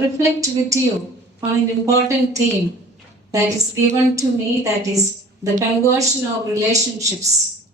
reflect with you on an important theme that is given to me, that is the conversion of relationships.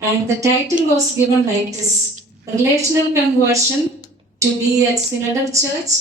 And the title was given like this: Relational Conversion to be a Synodal Church.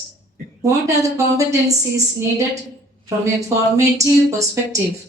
What are the competencies needed from a formative perspective?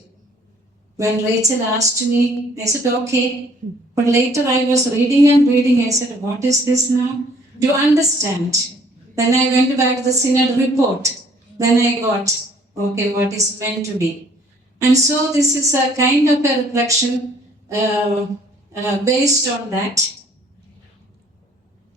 When Rachel asked me, I said, okay. But later I was reading, I said, what is this now? To understand. Then I went back to the Synod report. Then I got, okay, what is meant to be. And so this is a kind of a reflection based on that.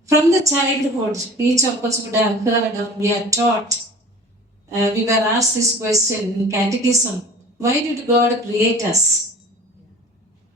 From the childhood, each of us would have heard or we are taught, we were asked this question in catechism: why did God create us?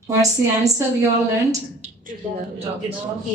What's the answer we all learned? To love God.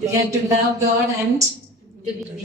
Yeah, to love God and To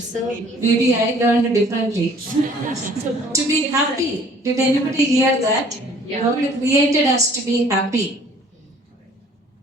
serve Him. maybe I learned differently. To be happy. Did anybody hear that? God created us to be happy.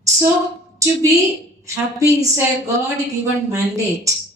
So, to be happy is a God-given mandate.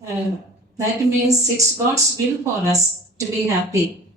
That means it's God's will for us to be happy.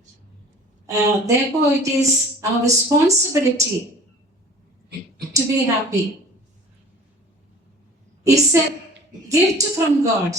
Therefore, it is our responsibility to be happy. It's a gift from God,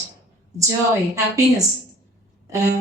joy, happiness.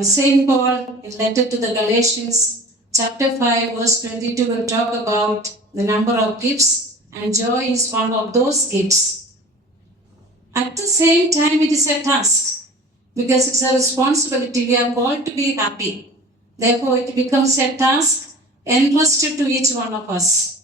St. Paul, in letter to the Galatians, chapter 5, verse 22, will talk about the number of gifts, and joy is one of those gifts. At the same time, it is a task, because it's a responsibility. We are called to be happy. Therefore, it becomes a task entrusted to each one of us.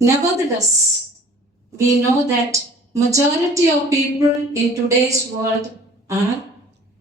Nevertheless, we know that majority of people in today's world are,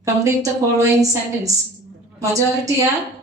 complete the following sentence: majority are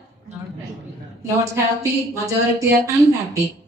not happy, majority are unhappy.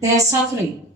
They are suffering.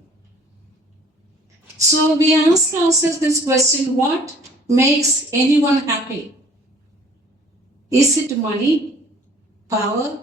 So we ask ourselves this question: what makes anyone happy? Is it money, power,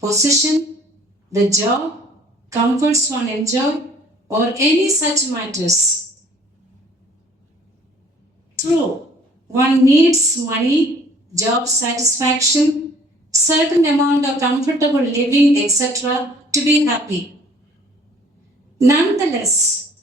position, the job, comforts one enjoy, or any such matters? True, one needs money, job satisfaction, certain amount of comfortable living, etc. to be happy. Nonetheless,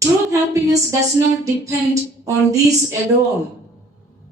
true happiness does not depend on these alone,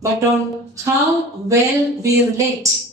but on how well we relate.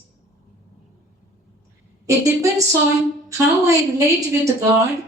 It depends on how I relate with God,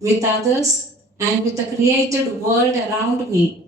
with others, and with the created world around me.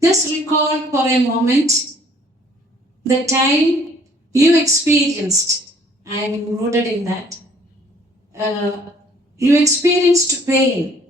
Just recall for a moment the time you experienced, I am rooted in that, you experienced pain,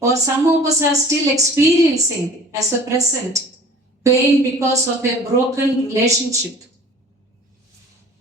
or some of us are still experiencing as a present pain because of a broken relationship.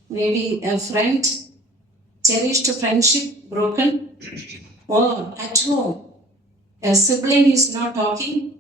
Maybe a friend, cherished friendship broken, or at home, a sibling is not talking,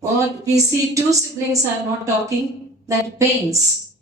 or we see two siblings are not talking, that pains.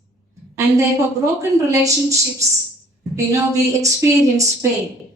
And therefore, broken relationships, we experience pain.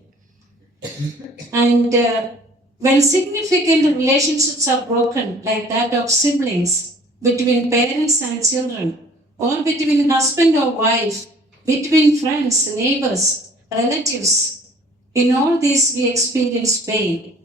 And when significant relationships are broken, like that of siblings, between parents and children, or between husband or wife, between friends, neighbors, relatives, in all these we experience pain.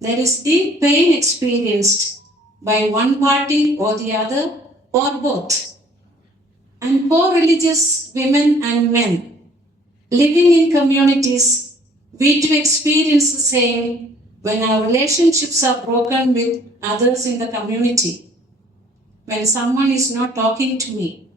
There is deep pain experienced by one party or the other, or both. And for religious women and men living in communities, we too experience the same when our relationships are broken with others in the community. When someone is not talking to me,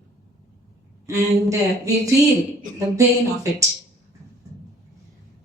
and we feel the pain of it.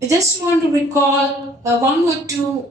I just want to recall one or two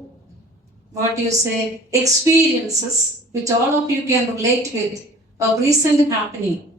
experiences which all of you can relate with, a recent happening.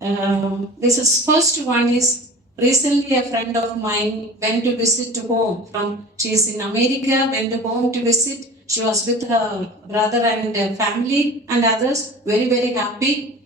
First one is, recently a friend of mine went to visit home she's in America, went home to visit. She was with her brother and family and others, very, very happy.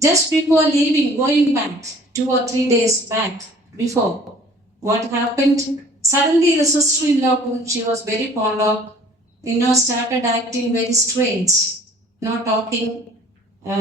Just before leaving, going back, 2 or 3 days back before, what happened? Suddenly the sister-in-law, whom she was very fond of, started acting very strange. not talking,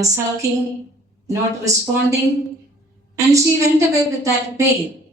sulking, not responding, and she went away with that pain.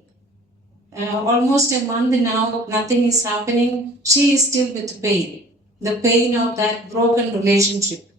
Almost a month now, nothing is happening. She is still with pain, the pain of that broken relationship.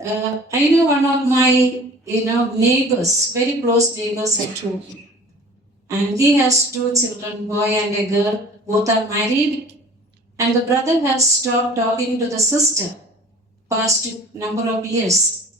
I know one of my neighbors, very close neighbors at home, and he has two children, boy and a girl. Both are married, and the brother has stopped talking to the sister past number of years,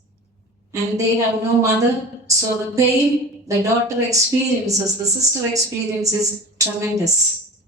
and they have no mother. So the pain the daughter experiences, the sister experiences, tremendous.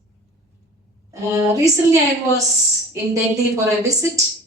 Recently, I was in Delhi for a visit,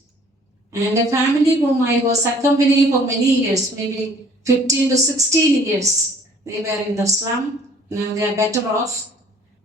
and a family whom I was accompanying for many years, maybe 15 to 16 years, they were in the slum. Now they are better off.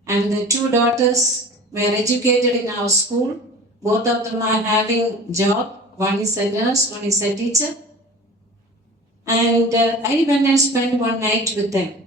And the two daughters were educated in our school. Both of them are having job. One is a nurse, one is a teacher. And I went and spent one night with them.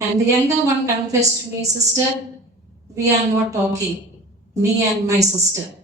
And the younger one confessed to me, sister, we are not talking, me and my sister.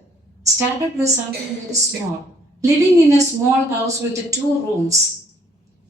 Started with something very small. Living in a small house with 2 rooms.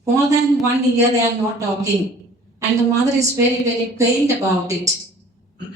More than 1 year they are not talking. And the mother is very, very pained about it.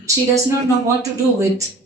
She does not know what to do with.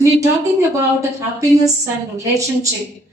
We're talking about happiness and relationship.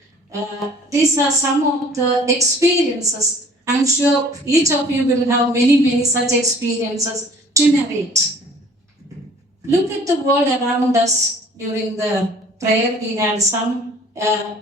These are some of the experiences. I'm sure each of you will have many, many such experiences to narrate. Look at the world around us. During the prayer, we had some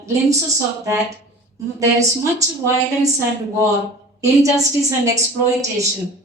glimpses of that. There is much violence and war, injustice and exploitation.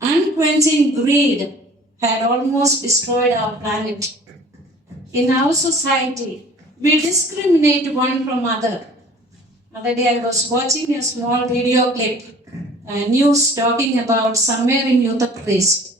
Unquenching greed had almost destroyed our planet. In our society, we discriminate one from other. Other day I was watching a small video clip, news talking about somewhere in Uttar Pradesh.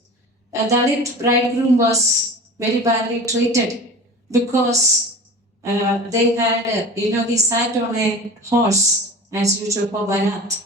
A Dalit bridegroom was very badly treated because they had, he sat on a horse as usual for Bharat.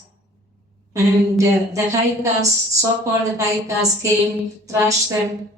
And the high caste, so-called high caste came, thrashed the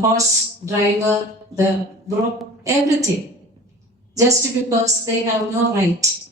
horse driver, broke everything, just because they have no right.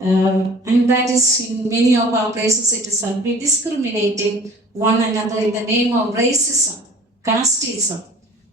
And that is in many of our places, it is we discriminating one another in the name of racism, casteism.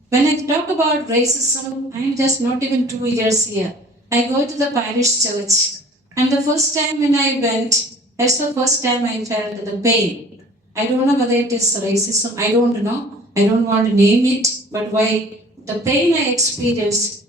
When I talk about racism, I am just not even 2 years here. I go to the parish church. And the first time when I went, that's the first time I felt the pain. I don't know whether it is racism, I don't know. I don't want to name it, but why the pain I experienced,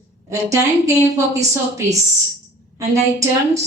time came for kiss of peace. And I turned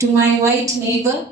to my white neighbor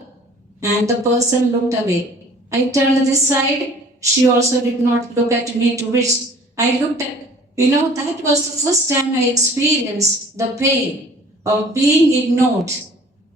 and the person looked away. I turned this side, she also did not look at me to wish. I looked at, that was the first time I experienced the pain of being ignored.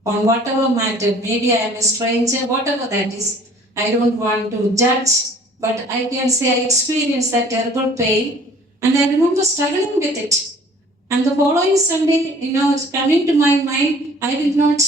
On whatever matter, maybe I am a stranger, whatever that is, I don't want to judge, but I can say I experienced that terrible pain, and I remember struggling with it. And the following Sunday, it's coming to my mind, I will not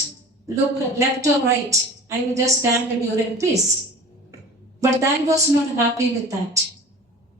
look left or right, I will just stand during peace. But I was not happy with that.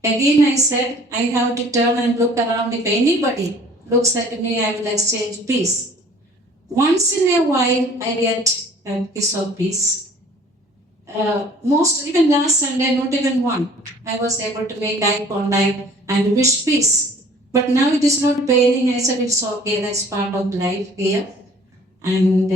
Again I said, I have to turn and look around. If anybody looks at me, I will exchange peace. Once in a while, I get a piece of peace. Even last Sunday, not even one, I was able to make eye contact and wish peace. But now it is not paining. I said it's okay, that's part of life here. And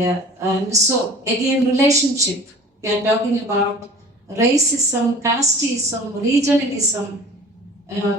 so, again, relationship. We are talking about racism, casteism, regionalism,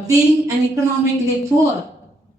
being an economically poor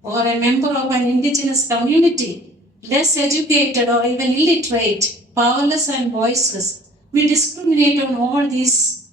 or a member of an indigenous community, less educated or even illiterate, powerless and voiceless. We discriminate on all these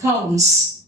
counts.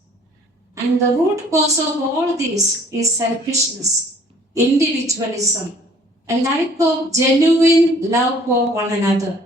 And the root cause of all this is selfishness, individualism, a lack of genuine love for one another,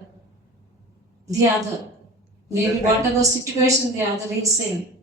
the other. Maybe whatever situation the other is in,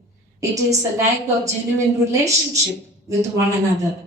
it is a lack of genuine relationship with one another.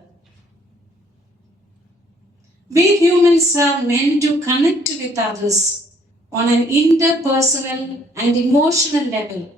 We humans are meant to connect with others on an interpersonal and emotional level.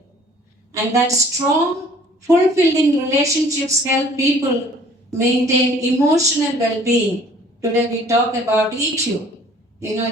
And that strong, fulfilling relationships help people maintain emotional well-being Today we talk about EQ,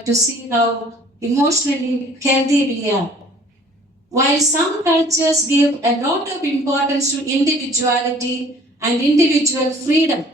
to see how emotionally healthy we are. While some cultures give a lot of importance to individuality and individual freedom,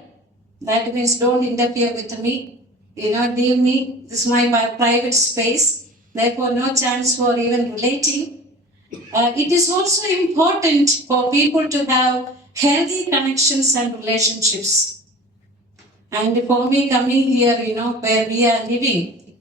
that means don't interfere with me, leave me, this is my private space, therefore no chance for even relating. It is also important for people to have healthy connections and relationships. And for me, coming here, where we are living,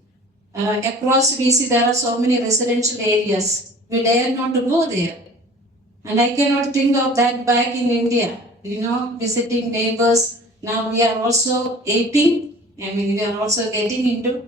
across BC, there are so many residential areas. We dare not to go there. And I cannot think of that back in India, visiting neighbors. Now we are also aping, we are also getting into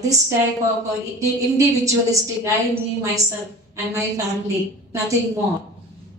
this type of individualistic, I, me, myself, and my family, nothing more.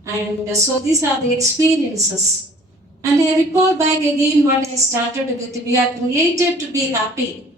And so these are the experiences. And I recall back again what I started with. We are created to be happy.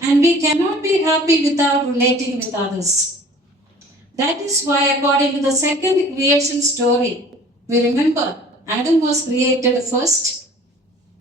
And we cannot be happy without relating with others. That is why, according to the second creation story, we remember Adam was created first,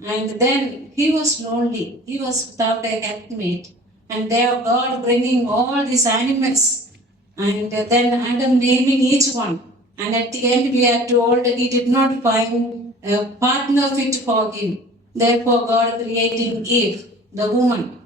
and then he was lonely. He was without a helpmate. And there God bringing all these animals, and then Adam naming each one. And at the end, we are told that he did not find a partner fit for him. Therefore, God creating Eve, the woman.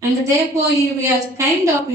And therefore, we are kind of,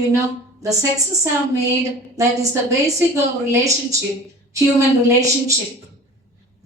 the sexes are made, that is the basic of relationship, human relationship.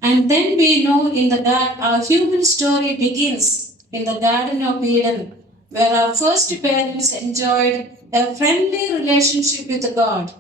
And then we know in the garden, our human story begins in the Garden of Eden, where our first parents enjoyed a friendly relationship with God.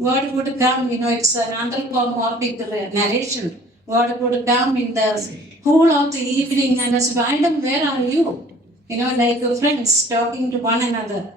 God would come, it's an anthropomorphic narration. God would come in the cool of the evening and say, Adam, where are you? Like friends talking to one another.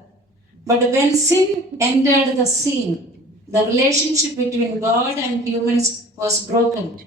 But when sin entered the scene, the relationship between God and humans was broken.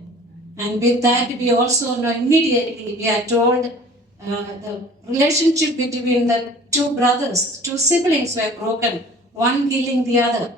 And with that, we also know immediately, we are told the relationship between the two brothers, two siblings were broken, one killing the other.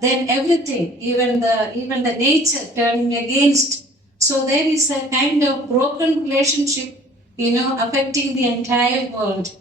Then everything, even the nature turning against. So there is a kind of broken relationship, affecting the entire world.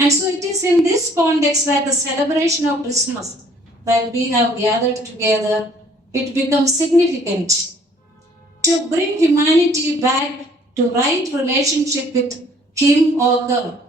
And so it is in this context that the celebration of Christmas that we have gathered together, it becomes significant to bring humanity back to right relationship with him or her.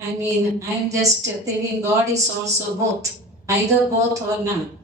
I'm just thinking God is also both, either both or none.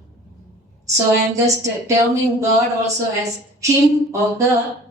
So I'm just terming God also as him or her.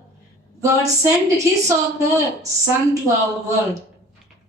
God sent his or her son to our world.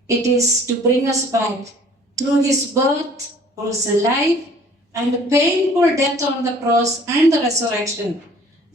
It is to bring us back through his birth, his life, and painful death on the cross and the resurrection.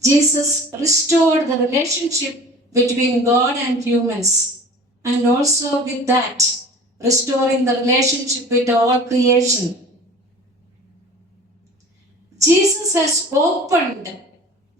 Jesus restored the relationship between God and humans, and also with that, restoring the relationship with all creation. Jesus has opened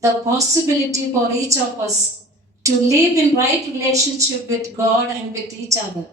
the possibility for each of us to live in right relationship with God and with each other.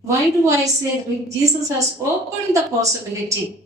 Why do I say that Jesus has opened the possibility?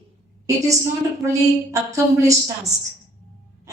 It is not a fully accomplished task.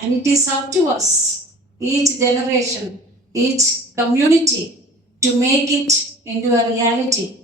And it is up to us, each generation, each community, to make it into a reality.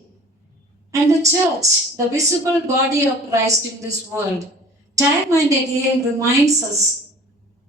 And the church, the visible body of Christ in this world, time and again reminds us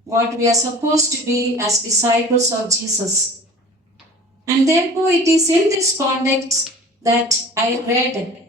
what we are supposed to be as disciples of Jesus. And therefore, it is in this context that I read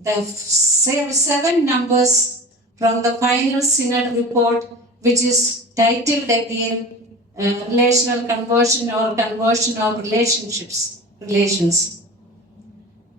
the 7 numbers from the final synod report, which is titled again Relational Conversion or Conversion of Relations.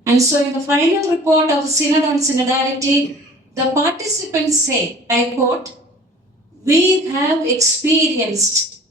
And so in the final report of the Synod on Synodality, the participants say, I quote, we have experienced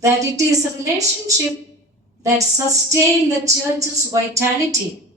that it is a relationship that sustains the church's vitality,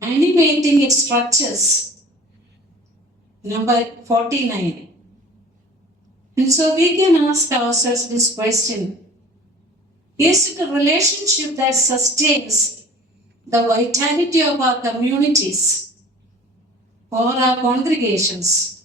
animating its structures. Number 49. And so we can ask ourselves this question. Is it a relationship that sustains the vitality of our communities or our congregations?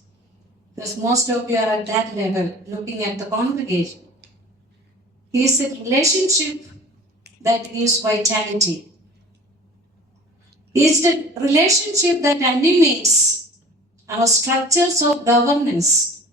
Because most of you are at that level, looking at the congregation. Is it a relationship that gives vitality? is the relationship that animates our structures of governance.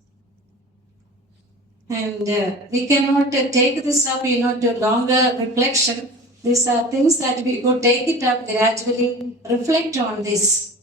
And we cannot take this up, to longer reflection. These are things that we could take it up gradually, reflect on this.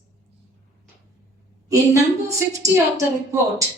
In number 50 of the report,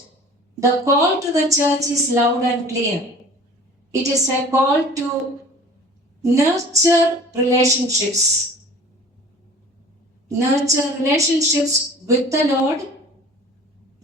the call to the church is loud and clear. It is a call to nurture relationships. Nurture relationships with the Lord,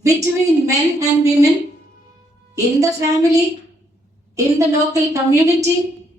between men and women, in the family, in the local community,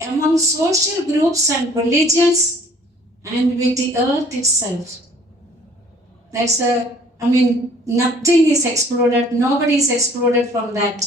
among social groups and religions, and with the earth itself. Nothing is excluded, nobody is excluded from that.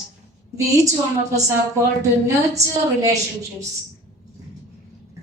We, each one of us, are called to nurture relationships.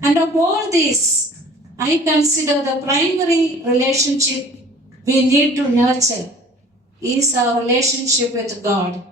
And of all these, I consider the primary relationship we need to nurture is our relationship with God.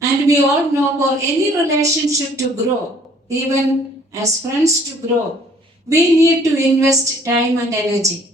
And we all know for any relationship to grow, even as friends to grow, we need to invest time and energy.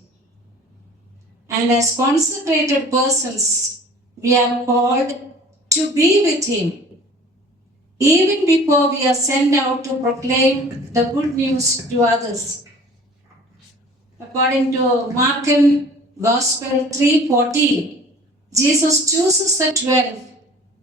And as consecrated persons, we are called to be with Him, even before we are sent out to proclaim the good news to others. According to Mulackal Gospel 3:14, Jesus chooses the 12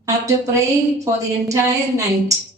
after praying for the entire night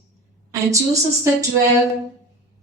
and chooses the 12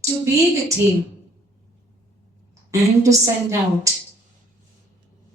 to be with Him and to send out.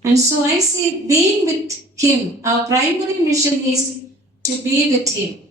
And so I see being with Him, our primary mission is to be with Him.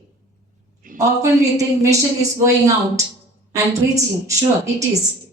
Often we think mission is going out and preaching. Sure, it is.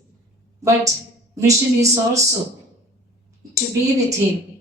But mission is also to be with Him,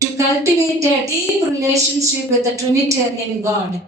to cultivate a deep relationship with the Trinitarian God.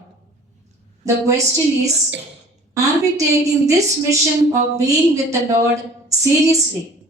The question is, are we taking this mission of being with the Lord seriously?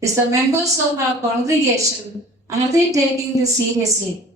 Is the members of our congregation, are they taking this seriously?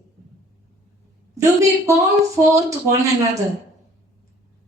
Do we call forth one another?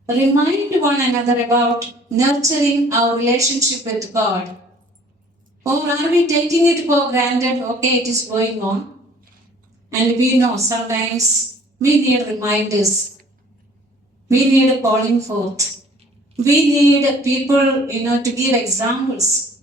Remind one another about nurturing our relationship with God? Or are we taking it for granted, okay, it is going on? And we know sometimes we need reminders. We need calling forth. We need people, to give examples.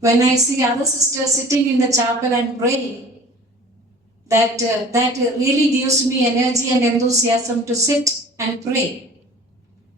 When I see other sisters sitting in the chapel and praying, that really gives me energy and enthusiasm to sit and pray.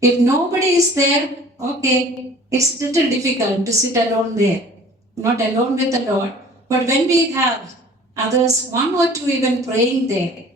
If nobody is there, okay, it's a little difficult to sit alone there, not alone with the Lord. But when we have others, one or two even praying there,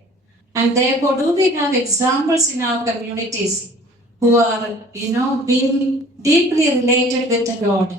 and therefore do we have examples in our communities who are, being deeply related with the Lord?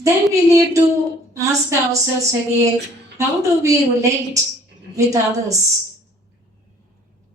Then we need to ask ourselves again, how do we relate with others?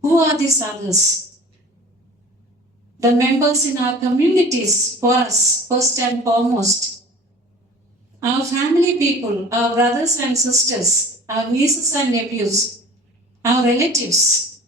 Who are these others? The members in our communities, for us, first and foremost. Our family people, our brothers and sisters, our nieces and nephews, our relatives.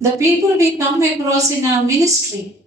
The people we come across in our ministry,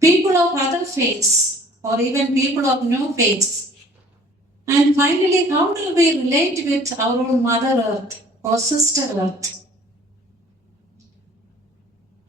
people of other faiths, or even people of no faiths. And finally, how do we relate with our own Mother Earth or Sister Earth?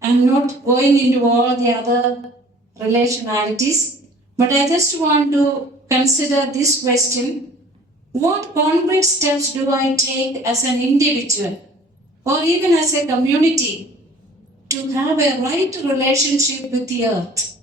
I'm not going into all the other relationalities, but I just want to consider this question. What concrete steps do I take as an individual or even as a community to have a right relationship with the earth?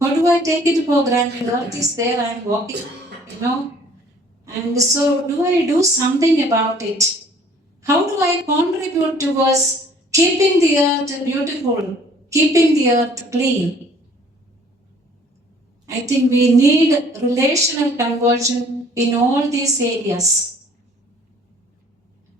Or do I take it for granted? Earth is there, I am walking, And so do I do something about it? How do I contribute towards keeping the earth beautiful, keeping the earth clean? I think we need relational conversion in all these areas.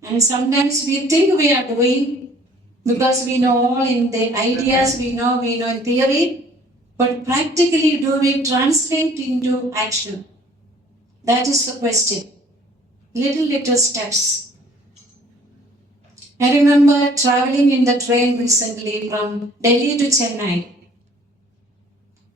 And sometimes we think we are doing because we know all in the ideas, we know in theory. But practically, do we translate into action? That is the question. Little steps. I remember traveling in the train recently from Delhi to Chennai.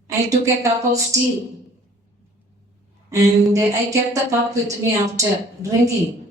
I took a cup of tea And I kept the cup with me after drinking.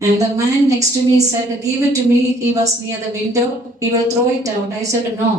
And the man next to me said, "Give it to me." He was near the window. He will throw it out. I said, "No."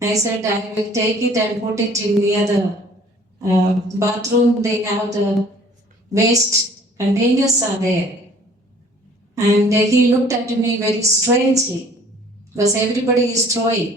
I said, "I will take it and put it in near the bathroom. They have the waste containers are there." And he looked at me very strangely because everybody is throwing.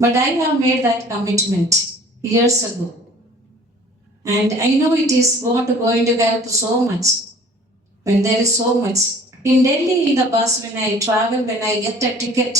But I have made that commitment years ago. And I know it is not going to help so much when there is so much. In Delhi, in the bus, when I travel, when I get a ticket,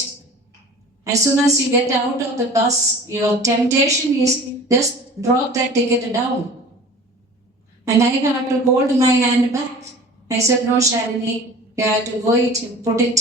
as soon as you get out of the bus, your temptation is just drop that ticket down. And I have to hold my hand back. I said, "No, Shalini, you have to go it, put it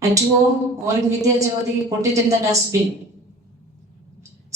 at home or in Vidya Jyoti, put it in the dustbin."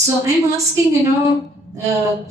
So I'm asking,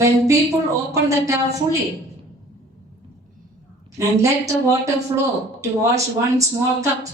when people open the tap fully and let the water flow to wash one small cup,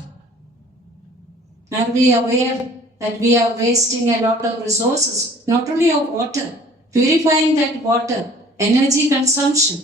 are we aware that we are wasting a lot of resources, not only of water, purifying that water, energy consumption?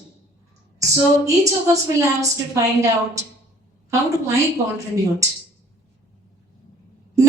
So each of us will have to find out, how do I contribute?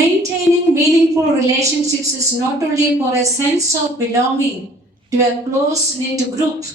Maintaining meaningful relationships is not only for a sense of belonging to a close-knit group,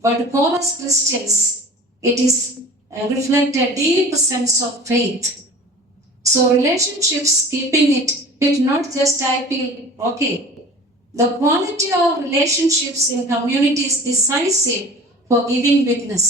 but for us Christians, it is reflect a deep sense of faith. So relationships, keeping it not just I feel okay. The quality of relationships in community is decisive for giving witness.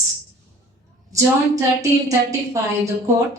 John 13:35, the quote,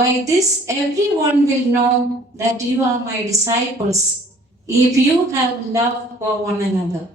"By this everyone will know that you are my disciples, if you have love for one another."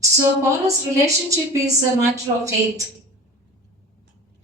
So for us, relationship is a matter of faith.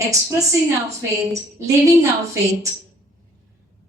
Expressing our faith, living our faith.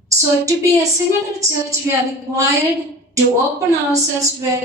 So to be a synodal church, we are required to open ourselves to a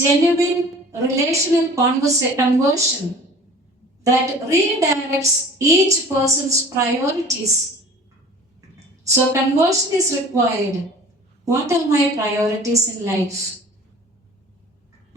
genuine relational conversion that redirects each person's priorities. So conversion is required. What are my priorities in life?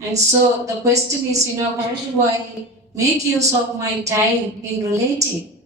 And so the question is, how do I make use of my time in relating?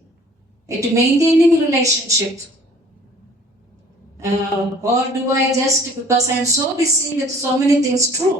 Maintaining relationship. Or do I just, because I am so busy with so many things, true,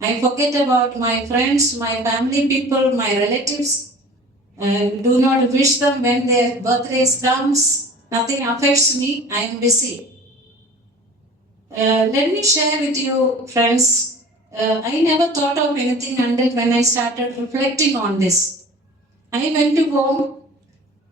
I forget about my friends, my family people, my relatives, do not wish them when their birthdays comes, nothing affects me, I am busy. Let me share with you, friends, I never thought of anything until when I started reflecting on this. I went to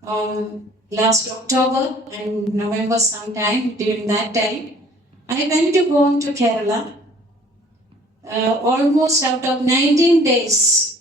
home last October and November sometime. During that time, I went to home to Kerala. Almost out of 19 days,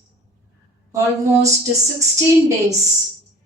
almost 16 days,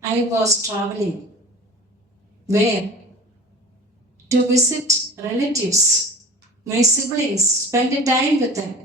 I was traveling. Where? To visit relatives, my siblings, spend time with them.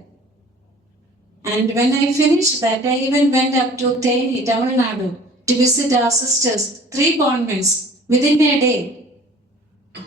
And when I finished that, I even went up to Theni, Tamil Nadu, to visit our sisters, 3 convents within a day.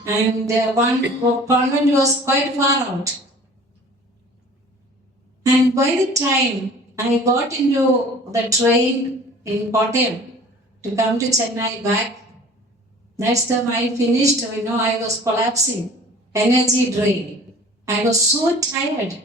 And one convent was quite far out. And by the time I got into the train in Kottayam to come to Chennai back, that's the time I finished, I was collapsing, energy drain. I was so tired.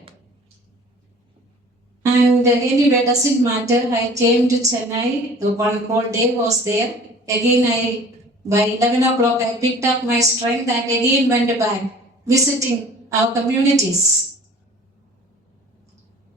And anyway, doesn't matter. I came to Chennai. The one whole day was there. Again, by 11 o'clock, I picked up my strength and again went back, visiting our communities.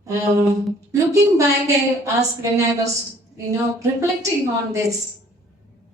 Looking back, I asked when I was, reflecting on this.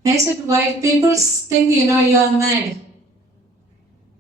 I said, why people think, you are mad,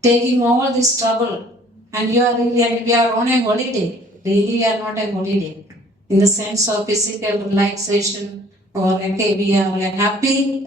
taking all this trouble, and we are on a holiday. Really, we are not a holiday in the sense of physical relaxation or we are happy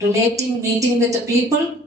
relating, meeting with the people.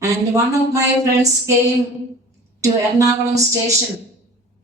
And one of my friends came to Ernakulam station.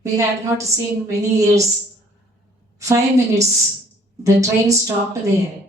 We had not seen many years. 5 minutes, the train stopped there.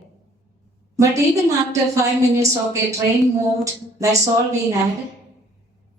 But even after 5 minutes, train moved. That's all we had.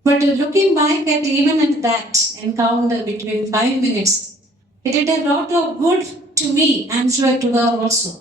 But looking back at even at that encounter between 5 minutes, It did a lot of good to me, I'm sure to her also.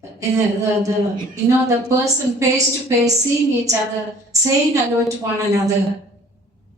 The person face to face, seeing each other, saying hello to one another.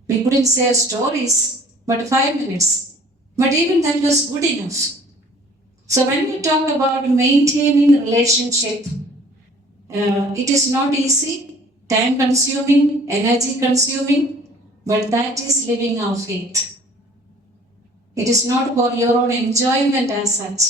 We couldn't say stories, but 5 minutes. But even that was good enough. So when we talk about maintaining relationship, it is not easy, time consuming, energy consuming, but that is living our faith. It is not for your own enjoyment as such.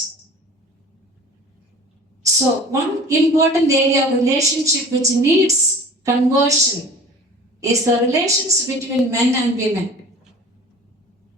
So one important area of relationship which needs conversion is the relations between men and women.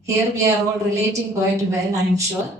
Here we are all relating quite well, I am sure.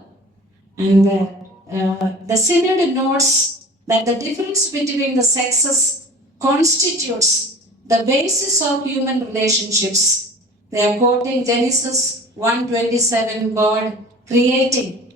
And the Synod notes that the difference between the sexes constitutes the basis of human relationships. They are quoting Genesis 1:27, God creating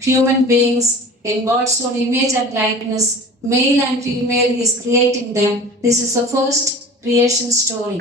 human beings in God's own image and likeness, male and female, He is creating them. This is the first creation story.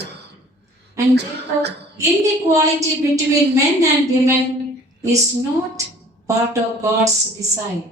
And therefore, inequality between men and women is not part of God's design.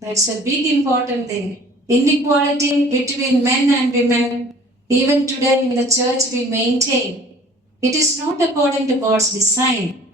That's a big important thing. Inequality between men and women, even today in the church we maintain, it is not according to God's design.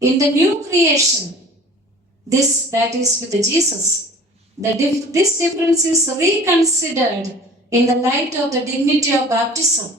In the new creation, that is with Jesus, this difference is reconsidered in the light of the dignity of baptism.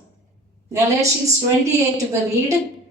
Galatians 28 we read,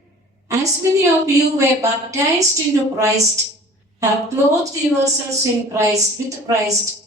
as many of you were baptized into Christ, have clothed yourselves in Christ, with Christ.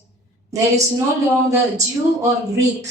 There is no longer Jew or Greek.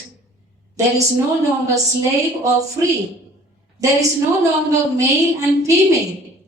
There is no longer slave or free. There is no longer male and female.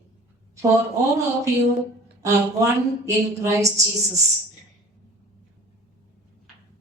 For all of you are one in Christ Jesus.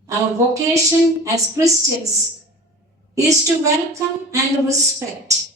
Our vocation as Christians is to welcome and respect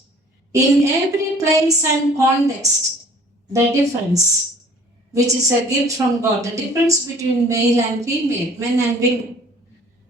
in every place and context the difference, which is a gift from God, the difference between male and female, men and women,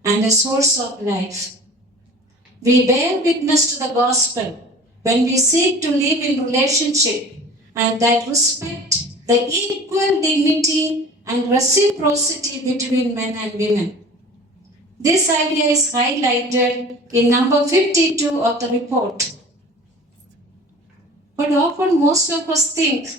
and a source of life. We bear witness to the gospel when we seek to live in relationship and that respect the equal dignity and reciprocity between men and women. This idea is highlighted in number 52 of the report. But often most of us think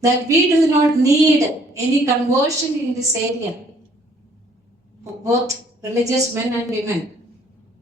that we do not need any conversion in this area for both religious men and women.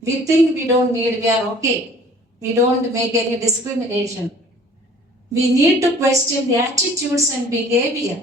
We think we don't need, we are okay. We don't make any discrimination. We need to question the attitudes and behavior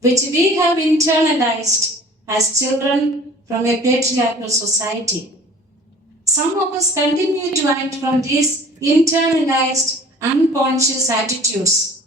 which we have internalized as children from a patriarchal society. Some of us continue to act from these internalized, unconscious attitudes.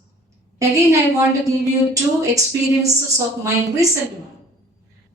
Again, I want to give you two experiences of mine recent one.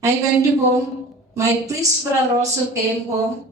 I went home, my priest brother also came home,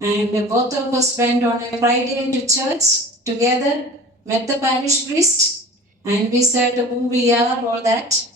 and both of us went on a Friday to church together, met the parish priest, and we said who we are, all that.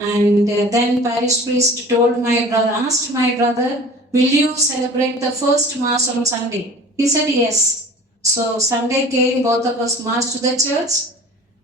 And then parish priest asked my brother, will you celebrate the first Mass on Sunday? He said yes. So Sunday came, both of us marched to the church,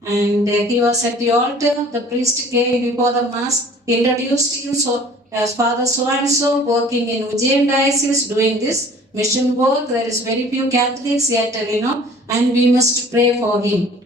and he was at the altar. The priest came before the Mass, introduced him, so as Father so-and-so, working in Ujjain diocese, doing this mission work. There is very few Catholics yet, and we must pray for him.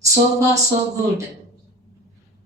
So far, so good.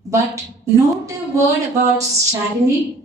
But not a word about Shalini,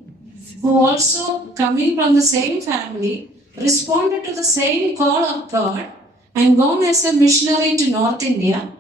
who also coming from the same family, responded to the same call of God and gone as a missionary to North India.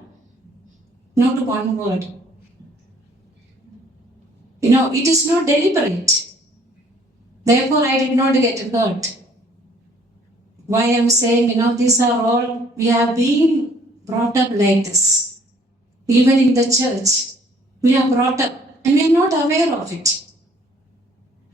Not one word. It is not deliberate. Therefore, I did not get hurt. Why I am saying, these are all, we are being brought up like this. Even in the church, we are brought up and we are not aware of it.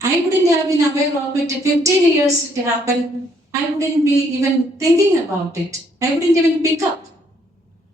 I wouldn't have been aware of it. 15 years it happened. I wouldn't be even thinking about it. I wouldn't even pick up.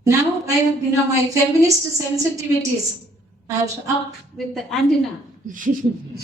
Now I have, my feminist sensitivities are up with the antenna.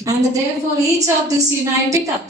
And therefore each of this, I pick up.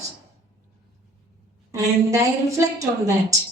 And I reflect on that.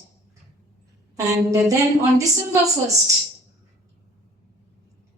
And then on December 1st,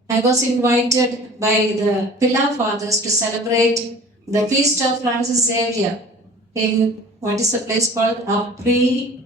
I was invited by the Pillar Fathers to celebrate the feast of Francis Xavier in what is the place called Aprilia.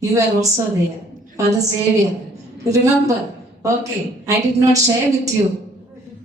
You were also there, Father Xavier. You remember? Okay, I did not share with you.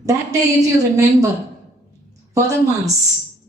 That day, if you remember, for the Mass,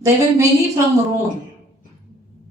there were many from Rome,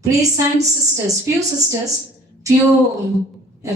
priests and sisters, few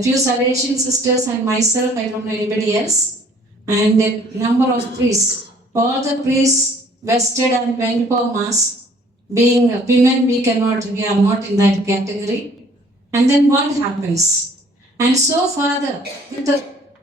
Salesian sisters and myself, I don't know anybody else, and a number of priests. All the priests vested and went for Mass. Being women, we are not in that category. And then what happens? And so, Father,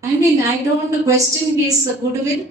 I don't question his goodwill.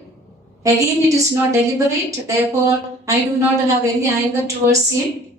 Again, it is not deliberate, therefore, I do not have any anger towards him.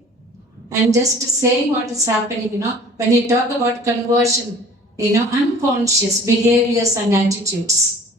And just saying what is happening, when you talk about conversion, unconscious behaviors and attitudes.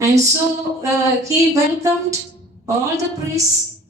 And so he welcomed all the priests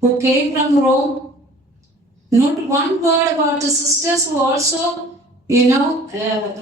who came from Rome. Not one word about the sisters who also,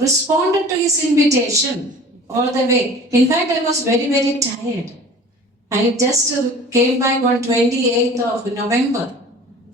responded to his invitation all the way. In fact, I was very, very tired. I just came back on 28th of November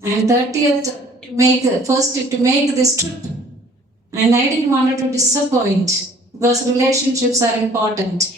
and 30th to make this trip. And I didn't want to disappoint because relationships are important.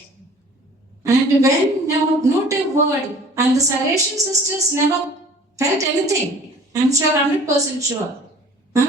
And when not a word, and the Salesian sisters never felt anything. I'm sure, 100% sure.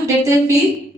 Did they feel?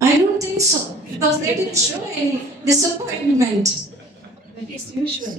I don't think so, because they didn't show any disappointment. It's usual.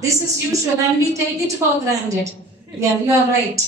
This is usual, and we take it for granted. Yeah, you are right.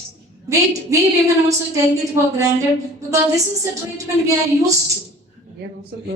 We women also take it for granted because this is the treatment we are used to.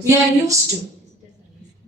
We are used to.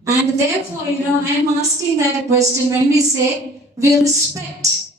And therefore, I am asking that question when we say we respect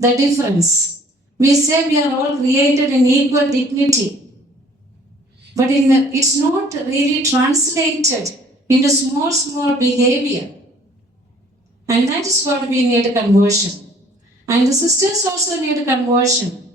the difference. We say we are all created in equal dignity. But it's not really translated into small behavior. And that is what we need conversion. And the sisters also need conversion.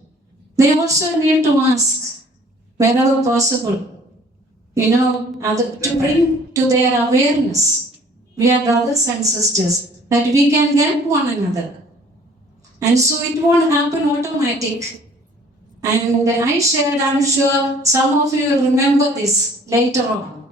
They also need to ask, wherever possible, to bring to their awareness. We are brothers and sisters, that we can help one another. And so it won't happen automatic. And I shared, I'm sure some of you will remember this later on.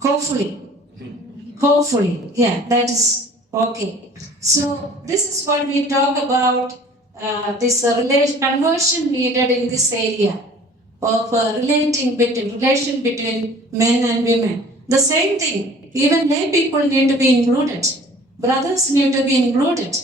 Hopefully. Yeah, that is okay. So this is what we talk about, this conversion needed in this area of relation between men and women. The same thing, even lay people need to be included. Brothers need to be included.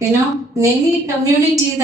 In any community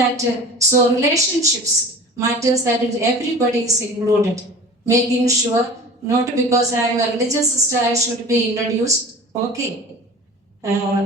so relationships matters that everybody is included. Making sure, not because I am a religious sister, I should be introduced. Okay.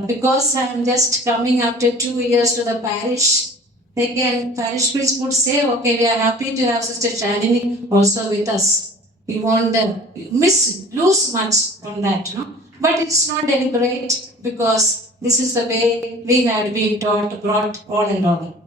Because I am just coming after 2 years to the parish, parish priests would say, okay, we are happy to have Sister Shalini also with us. We won't lose much from that, But it's not deliberate because this is the way we had been brought all along.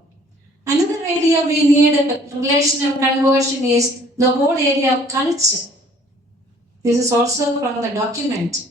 Another area we need a relational conversion is the whole area of culture. This is also from the document.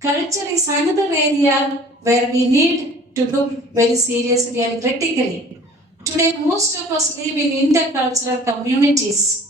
Culture is another area where we need to look very seriously and critically. Today, most of us live in intercultural communities.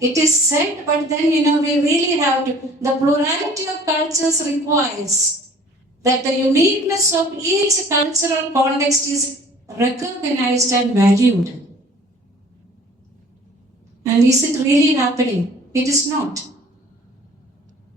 It is said, but then we really have to. The plurality of cultures requires that the uniqueness of each cultural context is recognized and valued. And is it really happening? It is not.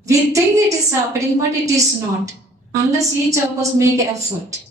We think it is happening, but it is not. Unless each of us make effort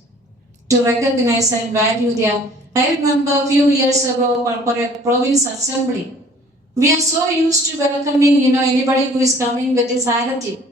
to recognize and value their. I remember a few years ago for a province assembly. We are so used to welcoming, anybody who is coming with his arati.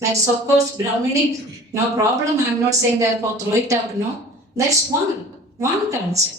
That's of course Brahminic, no problem. I'm not saying therefore throw it out, no. That's one culture.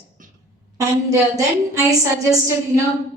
And then I suggested,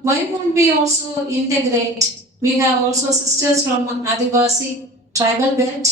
why won't we also integrate? We have also sisters from Adivasi tribal belt,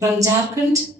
from Jharkhand.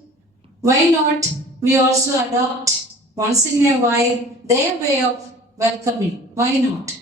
Why not we also adopt once in a while their way of welcoming. Why not?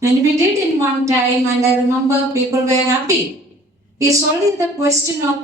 And we did in one time, and I remember people were happy. It's only the question of,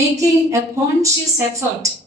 making a conscious effort.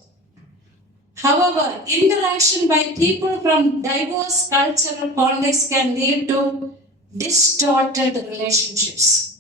However, interaction by people from diverse cultural contexts can lead to distorted relationships.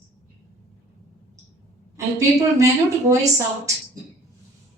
And people may not voice out,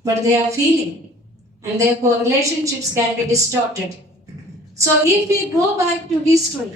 but they are feeling, and therefore relationships can be distorted. So if we go back to history,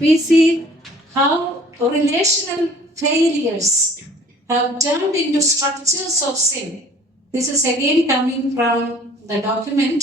we see how relational failures have turned into structures of sin. This is again coming from the document.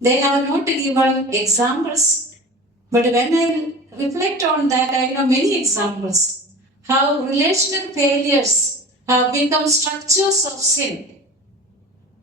They have not given examples, but when I reflect on that, I know many examples how relational failures have become structures of sin.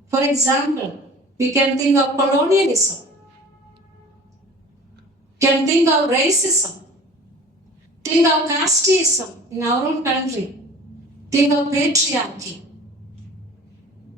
For example, we can think of colonialism, can think of racism, think of casteism in our own country, think of patriarchy.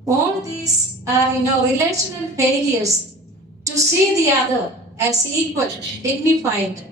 All these are, relational failures to see the other as equal, dignified.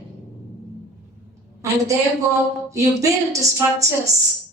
And therefore, you build structures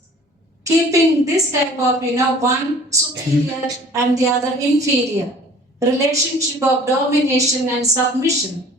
keeping this type of, one superior and the other inferior, relationship of domination and submission.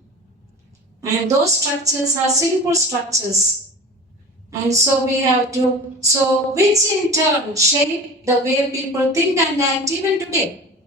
And those structures are simple structures. And so we have to, which in turn shape the way people think and act even today.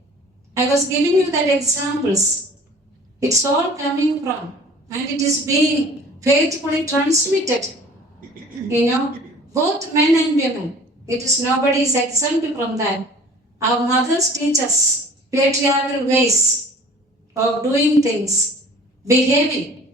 I was giving you that examples. It's all coming from, and it is being faithfully transmitted. Both men and women. It is nobody is exempt from that. Our mothers teach us patriarchal ways of doing things, behaving.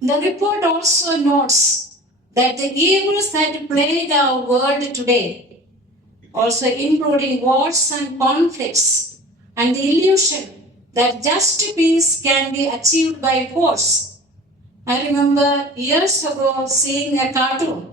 The report also notes that the evils that plague our world today, also including wars and conflicts, and the illusion that just peace can be achieved by force. I remember years ago seeing a cartoon.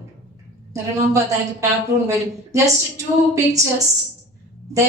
I remember that cartoon when just two pictures.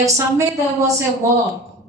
Somewhere there was a war,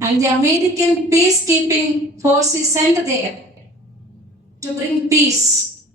and the American peacekeeping force is sent there to bring peace.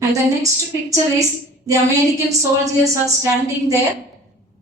And the next picture is the American soldiers are standing there.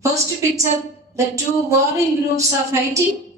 First picture, the two warring groups are fighting.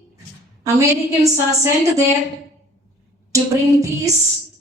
Americans are sent there to bring peace.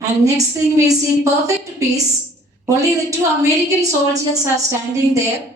And next thing we see perfect peace. Only the two American soldiers are standing there.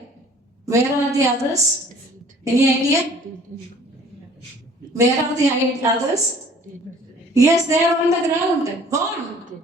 Where are the others? Any idea? Where are the others? Yes, they are on the ground, gone.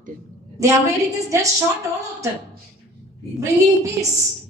The Americans just shot all of them, bringing peace.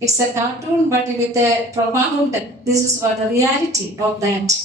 It's a cartoon, but with a profound, this is what the reality of that.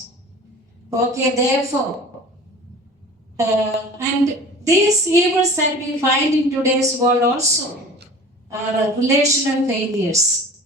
Okay, therefore, and these evils that we find in today's world also are relational failures.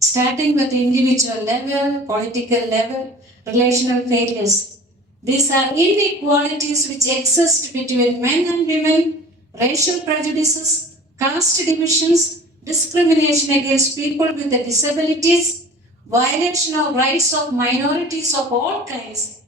Starting with individual level, political level, relational failures. These are inequalities which exist between men and women, racial prejudices, caste divisions, discrimination against people with disabilities, violation of rights of minorities of all kinds,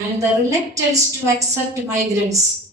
and the reluctance to accept migrants.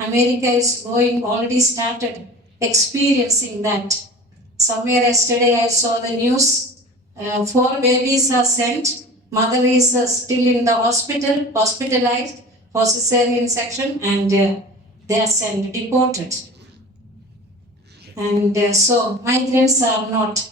America is already started experiencing that. Somewhere yesterday I saw the news, 4 babies are sent. Mother is still in the hospital, hospitalized for cesarean section, and they are sent, deported. And so migrants are not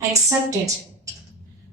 accepted.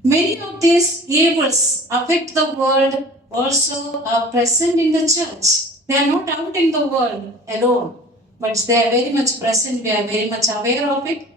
Many of these evils affect the world, also are present in the church. They are not out in the world alone, but they are very much present. We are very much aware of it.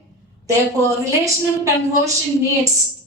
Therefore, relational conversion needs.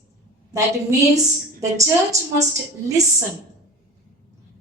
That means the church must listen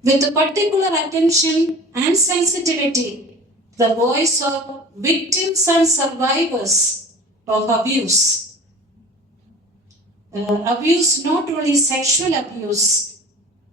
with particular attention and sensitivity the voice of victims and survivors of abuse. Abuse, not only sexual abuse.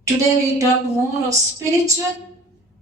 Today we talk more of spiritual,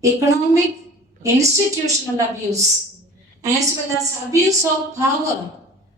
economic, institutional abuse, as well as abuse of power,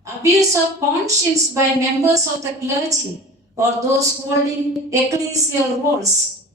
abuse of conscience by members of the clergy or those holding ecclesial roles,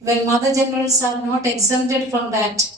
when mother generals are not exempted from that.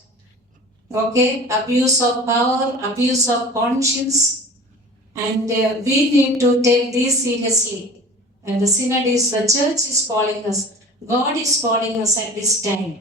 Okay, abuse of power, abuse of conscience, and we need to take this seriously. And the synod is, the church is calling us, God is calling us at this time.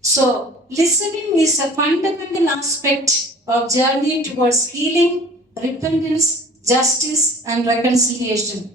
So, listening is a fundamental aspect of journey towards healing, repentance, justice, and reconciliation.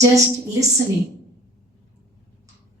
Just listening.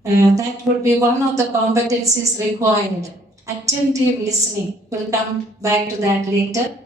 That would be one of the competencies required. Attentive listening. We'll come back to that later.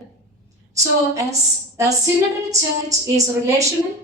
So, as a synodal church is relational,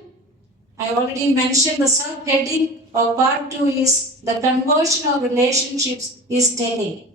I already mentioned the subheading of part 2 is the conversion of relationships is telling.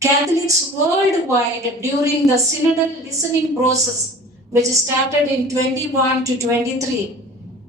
Catholics worldwide during the synodal listening process, which started in 21 to 23,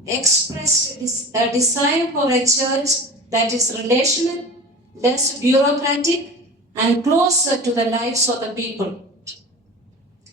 expressed a desire for a church that is relational, less bureaucratic, and closer to the lives of the people.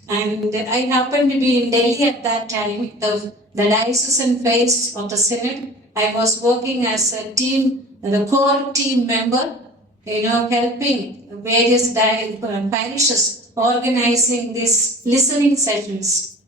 And I happened to be in Delhi at that time, the diocesan phase of the synod. I was working as a team, the core team member, helping various parishes organizing these listening sessions.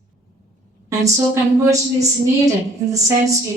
And so conversion is needed in the sense,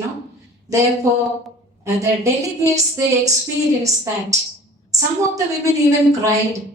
therefore, the delegates, they experienced that. Some of the women even cried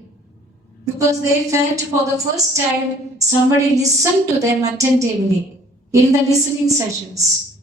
because they felt for the first time somebody listened to them attentively in the listening sessions.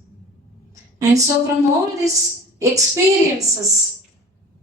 And so from all these experiences,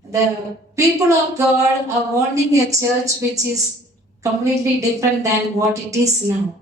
the people of God are wanting a church which is completely different than what it is now.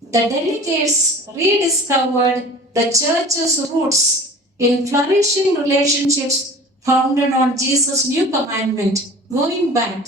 The delegates rediscovered the church's roots in flourishing relationships founded on Jesus' new commandment, going back.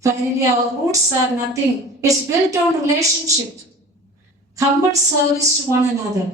Finally, our roots are nothing. It's built on relationship, humble service to one another.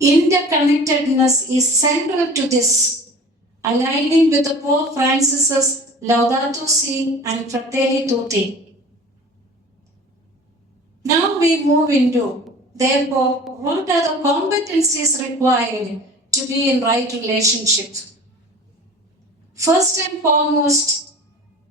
Interconnectedness is central to this, aligning with the Pope Francis's Laudato Si and Fratelli Tutti. Now we move into, therefore, what are the competencies required to be in right relationship? First and foremost,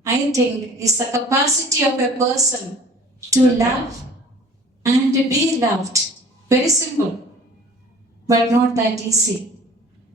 I think, is the capacity of a person to love and to be loved. Very simple, but not that easy.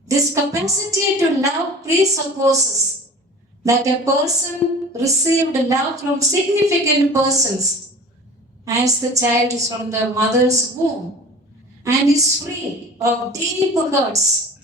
This capacity to love presupposes that a person received love from significant persons, as the child is from the mother's womb, and is free of deep hurts.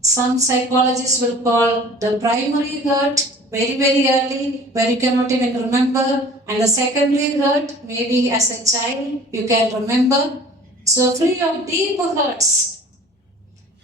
Some psychologists will call the primary hurt very, very early, where you cannot even remember, and the secondary hurt, maybe as a child, you can remember. So free of deep hurts,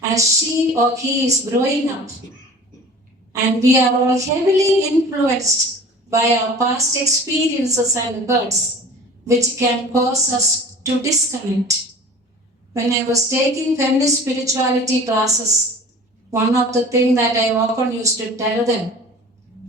as she or he is growing up. And we are all heavily influenced by our past experiences and hurts, which can cause us to disconnect. When I was taking feminist spirituality classes, one of the things that I often used to tell them,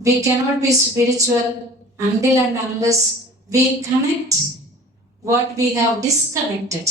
we cannot be spiritual until and unless we connect what we have disconnected.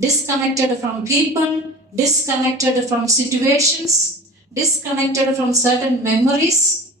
Disconnected from people, disconnected from situations, disconnected from certain memories,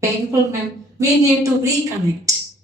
painful memories. We need to reconnect.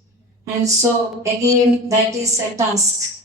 And so, again, that is a task.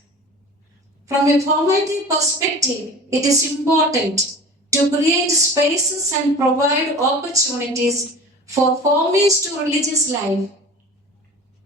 From a formative perspective, it is important to create spaces and provide opportunities for formation to religious life.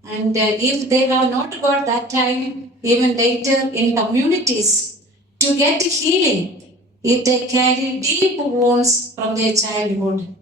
And if they have not got that time, even later in communities, to get healing, if they carry deep wounds from their childhood.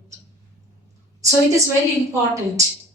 So it is very important.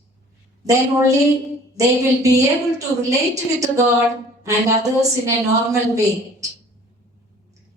Then only they will be able to relate with God and others in a normal way.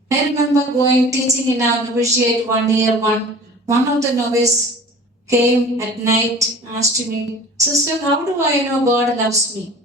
I remember teaching in our novitiate one year, one of the novices came at night, asked me, "Sister, how do I know God loves me?"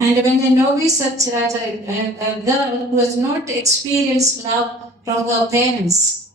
And when a novice, such as a girl who has not experienced love from her parents,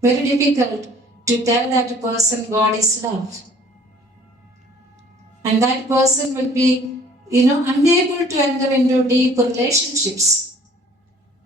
very difficult to tell that person God is love. And that person will be, unable to enter into deep relationships,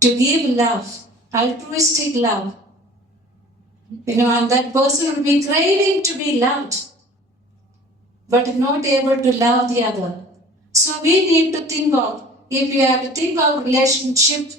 to give love, altruistic love. And that person will be craving to be loved, but not able to love the other. So we need to think of, if we have to think of relationship,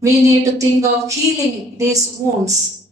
we need to think of healing these wounds.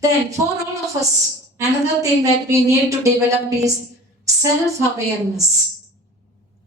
Then for all of us, another thing that we need to develop is self-awareness.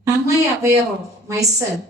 Am I aware of myself,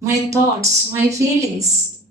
my thoughts, my feelings?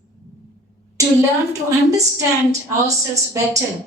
To learn to understand ourselves better,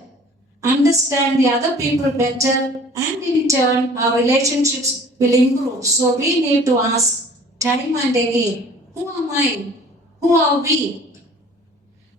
understand the other people better, and in turn our relationships will improve. So we need to ask time and again, who am I? Who are we?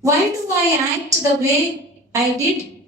Why do I act the way I did?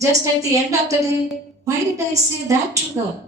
Just at the end of the day, why did I say that to her?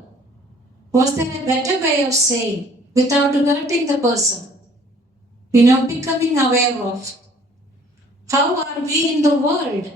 Was there a better way of saying without hurting the person? Becoming aware of how are we in the world?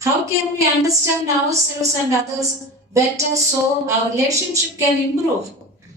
How can we understand ourselves and others better so our relationship can improve?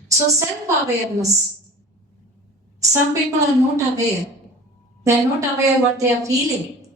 So self-awareness. Some people are not aware. They are not aware what they are feeling.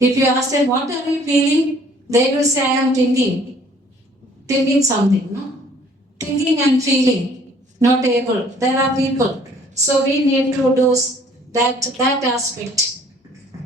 If you ask them, what are you feeling? They will say, I am thinking. Thinking something, no? Thinking and feeling. Not able. There are people. So we need to do that aspect.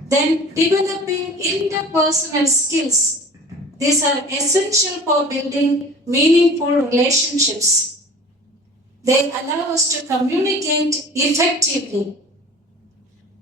Then developing interpersonal skills. These are essential for building meaningful relationships. They allow us to communicate effectively,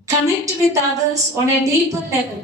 connect with others on a deeper level,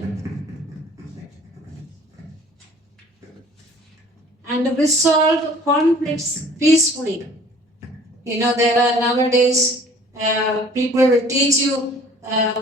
and resolve conflicts peacefully. There are nowadays people will teach you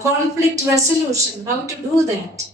conflict resolution, how to do that.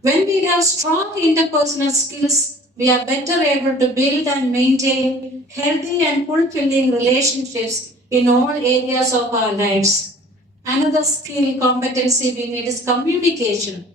When we have strong interpersonal skills, we are better able to build and maintain healthy and fulfilling relationships in all areas of our lives. Another skill, competency we need is communication.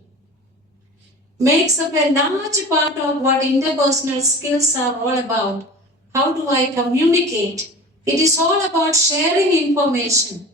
Makes up a large part of what interpersonal skills are all about. How do I communicate? It is all about sharing information.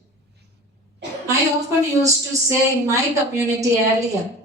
I often used to say in my community earlier,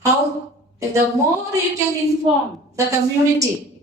how the more you can inform the community,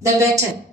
the better.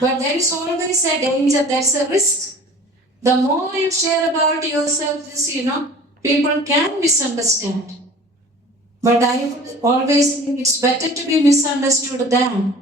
But there is always a danger, there's a risk. The more you share about yourself, people can misunderstand. But I would always think it's better to be misunderstood than,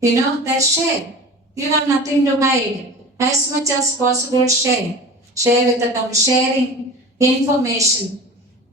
that share. You have nothing to hide. As much as possible, share. Share with the sharing information.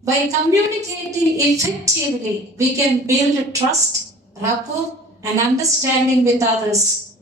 By communicating effectively, we can build trust, rapport, and understanding with others.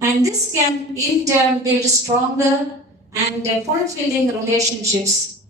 And this can in turn build stronger and fulfilling relationships.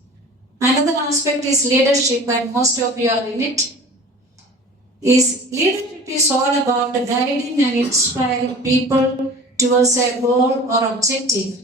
Another aspect is leadership, and most of you are in it. Leadership is all about guiding and inspiring people towards a goal or objective.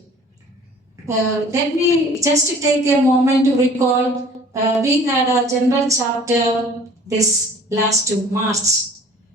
Let me just take a moment to recall, we had our general chapter this last March.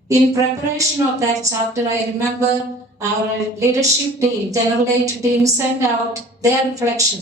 In preparation of that chapter, I remember our leadership team, general aid team, sent out their reflection.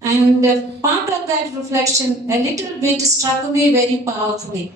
And part of that reflection, a little bit struck me very powerfully.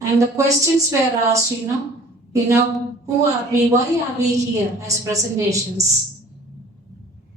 And the questions were asked, who are we? Why are we here as presentations?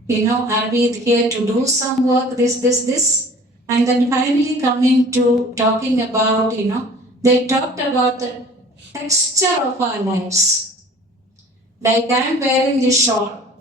Are we here to do some work, this? And then finally coming to talking about, they talked about the texture of our lives. Like I'm wearing this shawl,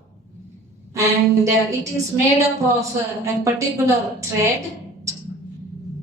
and it is made up of a particular thread,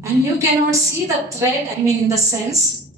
and you cannot see the thread, in the sense,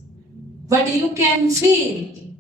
but you can feel.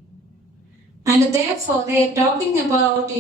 And therefore, they are talking about,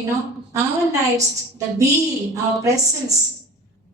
our lives, the being, our presence,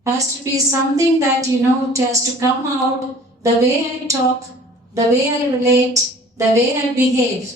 has to be something that, it has to come out the way I talk, the way I relate, the way I behave.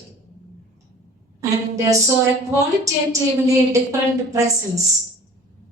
And so a qualitatively different presence.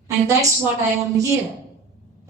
And that's what I am here,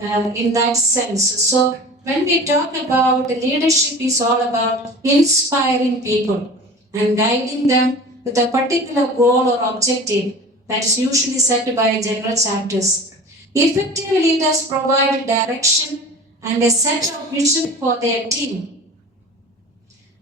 in that sense. So when we talk about leadership, is all about inspiring people. and guiding them with a particular goal or objective that is usually set by general chapters. Effective leaders provide direction and a set of vision for their team.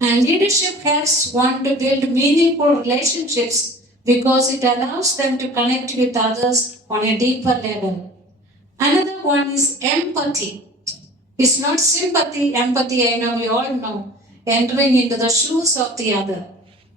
And leadership helps one to build meaningful relationships because it allows them to connect with others on a deeper level. Another one is empathy. It's not sympathy, empathy, I know we all know, entering into the shoes of the other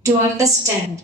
to understand.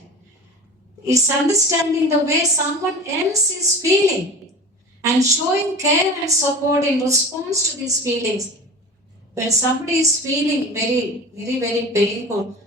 It's understanding the way someone else is feeling and showing care and support in response to these feelings. When somebody is feeling very, very, very painful,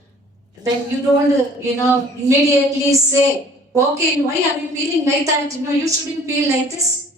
then you don't, immediately say, okay, why are you feeling like that? You shouldn't feel like this.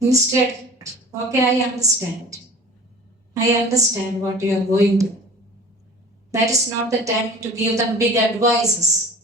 Instead, okay, I understand. I understand what you are going through. That is not the time to give them big advices.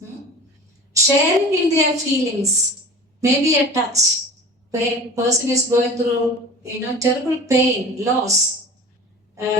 Sharing in their feelings, maybe a touch. The person is going through, terrible pain, loss.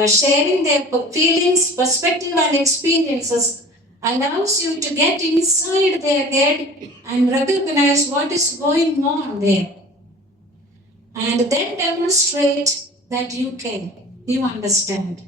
Sharing their feelings, perspective, and experiences allows you to get inside their head and recognize what is going on there. And then demonstrate that you can, you understand.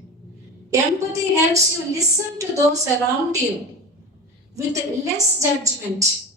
Empathy helps you listen to those around you with less judgment.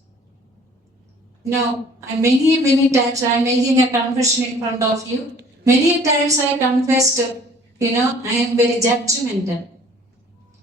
Many, many times I'm making a confession in front of you. Many times I confessed, I am very judgmental.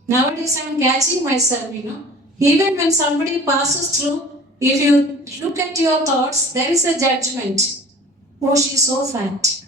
Nowadays I'm catching myself, even when somebody passes through, if you look at your thoughts, there is a judgment. Oh, she's so fat.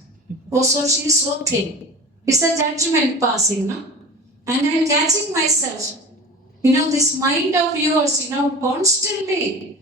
Oh, so she's so thin. It's a judgment passing, no? And I'm catching myself. This mind of yours, constantly,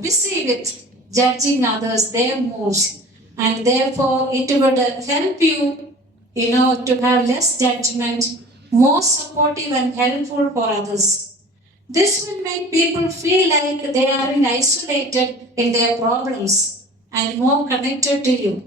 busy with judging others, their moves. And therefore, it would help you, to have less judgment, more supportive and helpful for others. This will make people feel like they are isolated in their problems and more connected to you.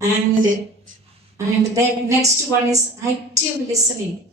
And the next one is active listening.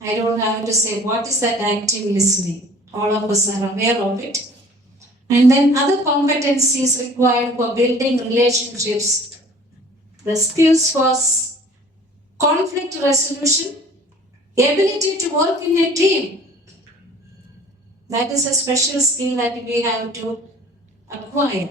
I don't have to say what is that active listening. All of us are aware of it. And then other competencies required for building relationships. The skills was conflict resolution, ability to work in a team. That is a special skill that we have to acquire.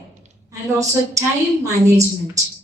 And also time management.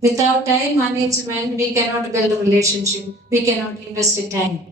Without time management, we cannot build a relationship. We cannot invest in time.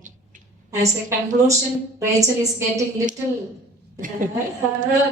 As a conclusion, Rachel is getting little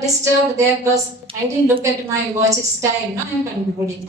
disturbed there because I didn't look at my watch. It's time. Now I'm concluding.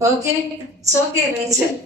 Okay? It's okay, Rachel.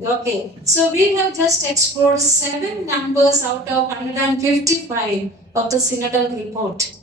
Okay. So we have just explored 7 numbers out of 155 of the Synodal report.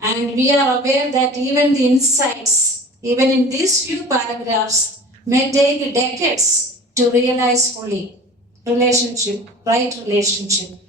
And we are aware that even the insights, even in these few paragraphs, may take decades to realize fully. Right relationship.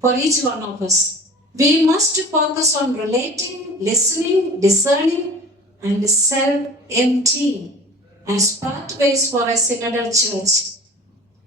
For each one of us, we must focus on relating, listening, discerning, and self-emptying as pathways for a synodal church.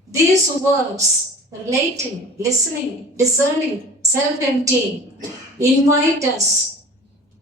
These verbs, relating, listening, discerning, self-emptying, invite us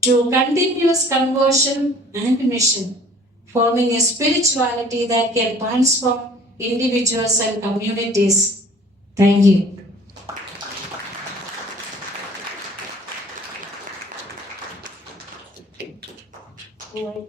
to continuous conversion and mission, forming a spirituality that can transform individuals and communities. Thank you.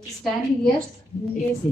Standing, yes? Yes.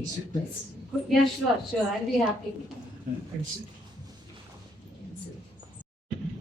Yeah, sure. I'll be happy.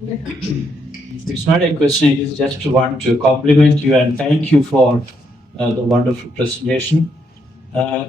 It's not a question, it is just want to compliment you and thank you for the wonderful presentation.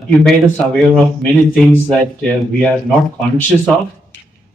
You made us aware of many things that we are not conscious of.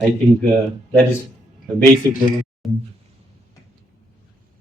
I think that is basically.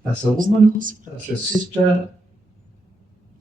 As a woman, as a sister,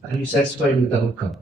are you satisfied with the outcome?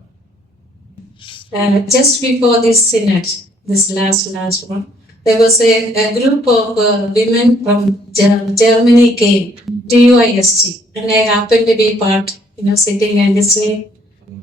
Just before this synod, this last one, there was a group of women from Germany came to UISG, and I happened to be part, sitting and listening,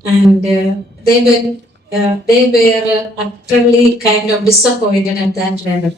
and they were utterly kind of disappointed at that level.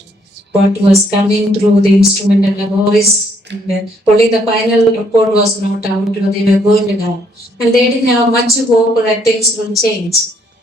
what was coming through the instrumental voice. And only the final report was not out, what they were going to have. And they didn't have much hope that things will change,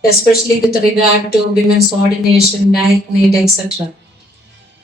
especially with regard to women's ordination, night need, etc.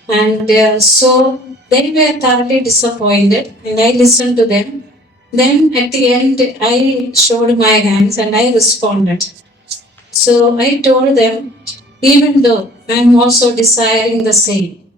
And so they were thoroughly disappointed, and I listened to them. Then at the end, I showed my hands and I responded. So I told them, even though I'm also desiring the same,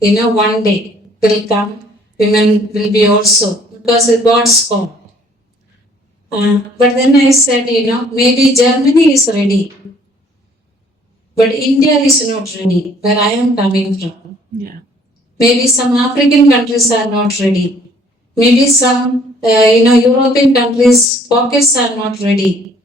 one day will come, women will be also, because it's God's call. But then I said, maybe Germany is ready, but India is not ready, where I am coming from. Yeah. Maybe some African countries are not ready. Maybe some, European countries, pockets are not ready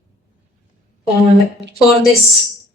for this.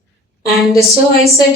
And so I said,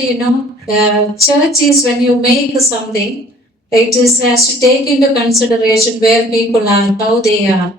church is when you make something, has to take into consideration where people are, how they are.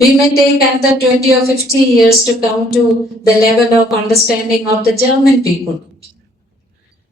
We may take another 20 or 50 years to come to the level of understanding of the German people.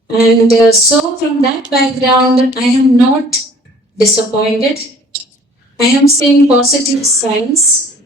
And so from that background, I am not disappointed. I am seeing positive signs,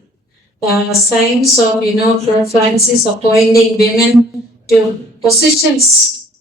signs of, Pope Francis appointing women to positions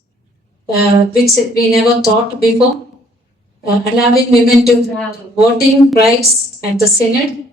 which we never thought before, allowing women to have voting rights at the Synod,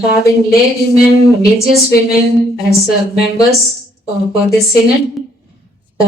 having lay women, religious women as members for the Synod.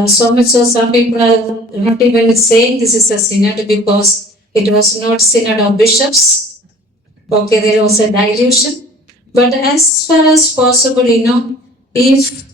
So much so some people are not even saying this is a synod because it was not synod of bishops. Okay, there was a dilution. But as far as possible, if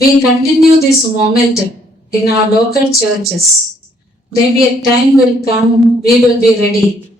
we continue this momentum in our local churches, maybe a time will come, we will be ready.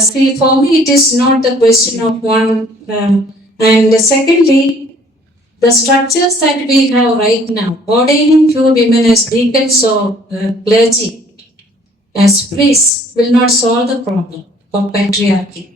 See, for me, it is not the question of one. And secondly, the structures that we have right now, ordaining few women as deacons or clergy, as priests, will not solve the problem of patriarchy.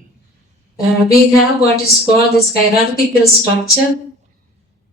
We have what is called this hierarchical structure,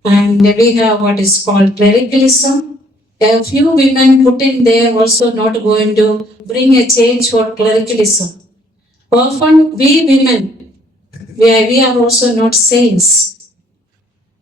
and we have what is called clericalism. A few women put in there also not going to bring a change for clericalism. Often we women, we are also not saints.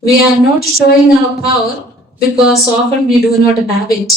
We are not showing our power because often we do not have it.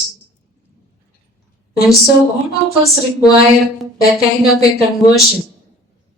And so all of us require a kind of a conversion.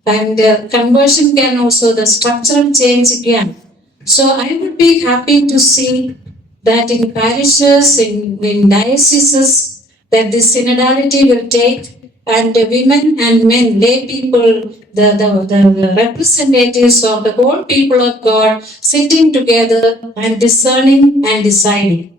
And conversion can also, the structural change can. So I would be happy to see that in parishes, in dioceses, that this synodality will take, and women and men, lay people, the representatives of the whole people of God sitting together and discerning and deciding.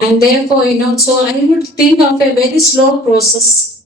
And therefore, so I would think of a very slow process.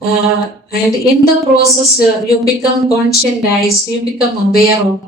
And in the process, you become conscientized, you become aware of.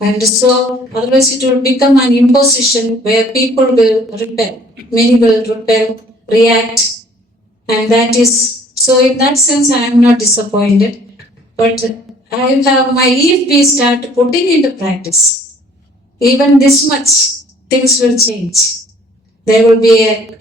And so, otherwise, it will become an imposition where people will repel, many will repel, react, and that is so. In that sense, I am not disappointed. But I have my, if we start putting into practice, even this much, things will change. There will be a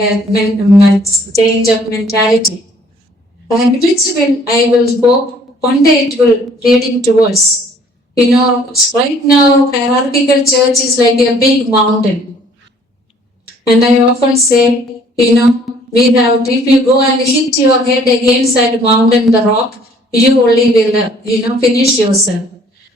change of mentality, and which I will hope one day it will leading towards. Right now, hierarchical church is like a big mountain. And I often say, we have, if you go and hit your head against that mountain, the rock, you only will, finish yourself.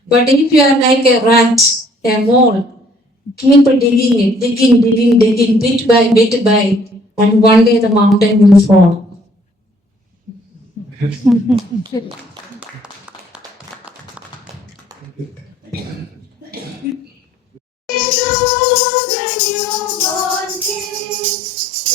But if you are like a rat, a mole, keep digging it, digging, bit by, and one day the mountain will fall.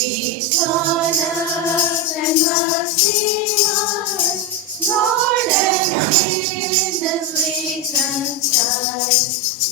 Peace on earth and mercy on, Lord and in the sweetest skies.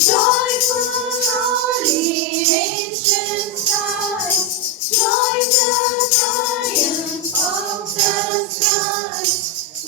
Joyful, holy, ancient skies, join the triumph of the skies.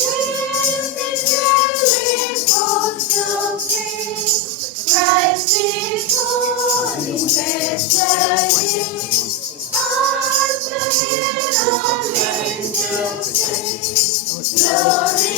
With the angelic host of kings, Christ is born in Bethlehem.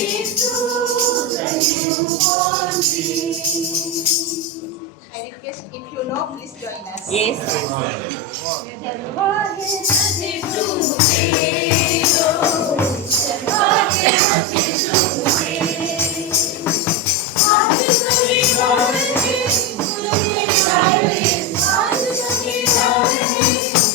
I request if you know, please join us.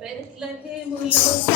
Bethlehem